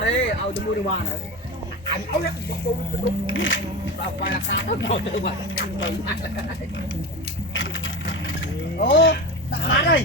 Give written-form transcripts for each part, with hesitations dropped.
đấy ao tôi mua được mà anh áo lắm tôi tao quay là sao đó rồi mà ô đã đây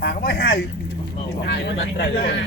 có mấy hai nó bắt trời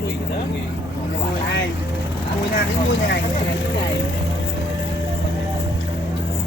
mùi ai mùi nào đến mùi này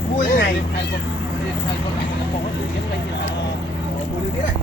mùi này mùi biết đấy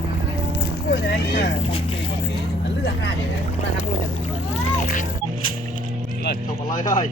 mùi này lừa hai để ta làm mùi này không có lời thôi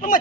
nó mà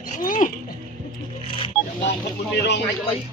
không đi rong ngay vậy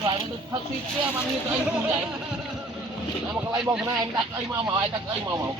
phải nó thật sự kia mà như vậy như vậy mà cái lấy bông này em đặt ấy màu màu ai đặt ấy màu màu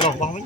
rồi bông ấy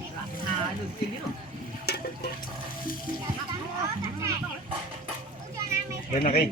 bên là cái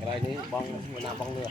này ní bông người nào bông nữa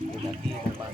người ta kia bông bạn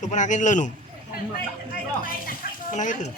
chụp mana cái lơ nụ mana cái từ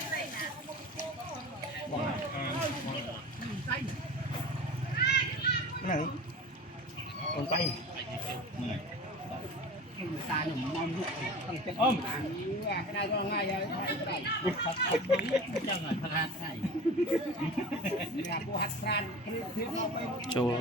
cái này con tay ôm cái này con ngay rồi chỗ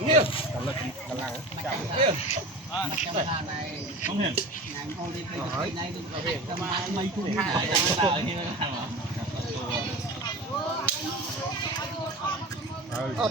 nghe còn là còn lăng chạm nghe không hiền mấy chục hai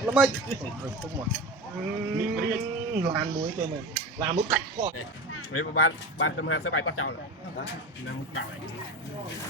lắm ấy làm muối cho mình làm muối cạch con đấy ban tâm hai sẽ bài bắt chào rồi làm bảo này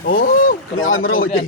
ố cái oi mà rồi chị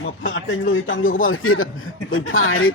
mà phạt trên lui trong vô cái bao kia đừng phai đi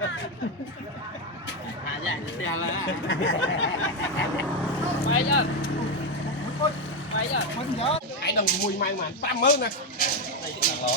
cái đồng mùi mai mà tam mớ nè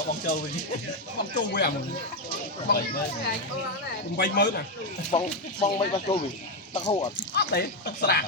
bóng trâu với bông trâu với à bông bay mớ nè bong mấy bác cô vì tao không ở đấy sạ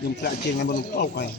dùng lại trên ngay bên ốc này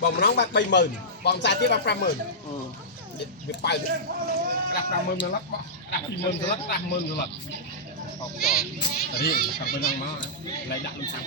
bông nó bắt 30.000 bông xa tiếp bắt 50.000 việc bay đặt 50.000 nó lắc đặt 10.000 nó lắc đặt 10.000 rồi lật học trò đi thằng bên năng nó lại đặt lên sạc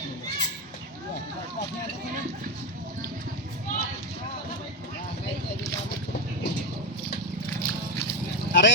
are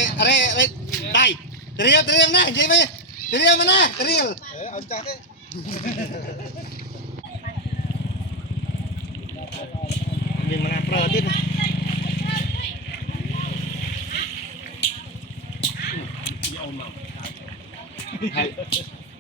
đây teriak nè chị mấy teriak mà nè teriak ông cha thế mình mà làm pro tiếp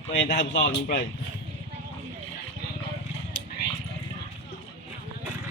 tụi em ta làm sao nhưng rồi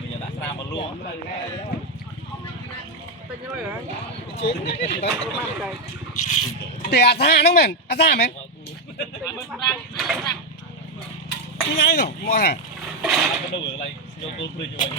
bây giờ đã ra một luôn thì tha nó mình tha mình ngay rồi mua hả cái đầu ở đây vô tôi free cho mình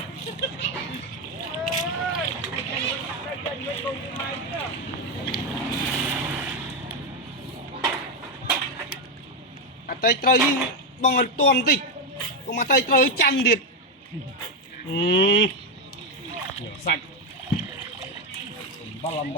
tay trời bằng tuần tịch còn mà tay trời chăn điệt sạch ba lăm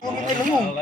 con cái nó ngủ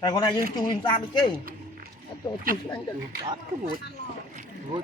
tại con này như chui ra đi chứ cho chui anh đừng sát cái bụi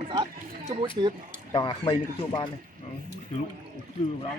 sát cái bụi tiệt cho à mày cái chua ban này từ lúc từ đó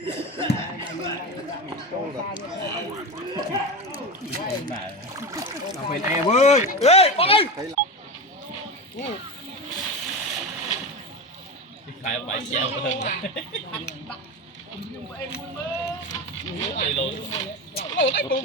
เอาเป็นแอร์เว้ยเฮ้ยบอกเลย ขายไปเชี่ยวก็ถึงไอ้โล โอ้ได้ปุ๊บ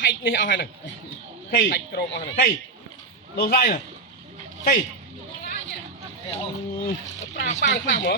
ให้นี่เอาให้หน่อย Thì ไอ้กรงเอาให้หน่อย Thì Đồ dây rồi Thì ปลาบ้างปลาเหรอ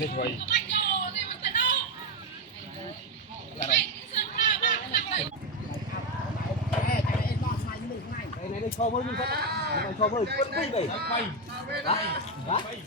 นี่ไว้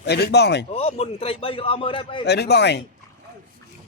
Ê đứt bong này โอ้มุนไตรใบก็เอามือได้ไป Ê đứt bong này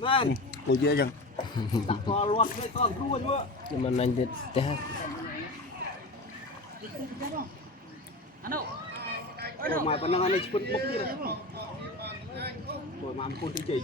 นั่น Ủa chưa chẳng พอรวดไม่ต้องรู้ว่า nhưng mà anh thì thế โอ้มาปนังอะไรชุดมุกนี่เลยโอ้มาพูดจริง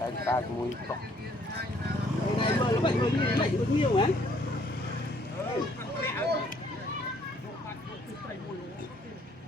Tại ta mùi tọc ไอ้เบอร์แล้วไปเบอร์นี่ไม่เบอร์นี่เหรอ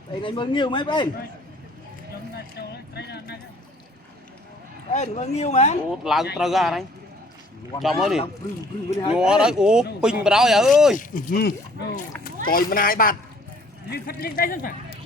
ไอ้ในเบอร์งิ้วไหมเป็นเบอร์งิ้วไหม ôឡើងត្រូវអាហ្នឹងចាំមើលនេះញ័រហើយអូពេញបដ ாய் អើយ Tôi mà ai bạt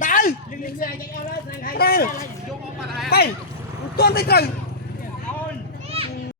Đau Đây Đây Tuôn tay trời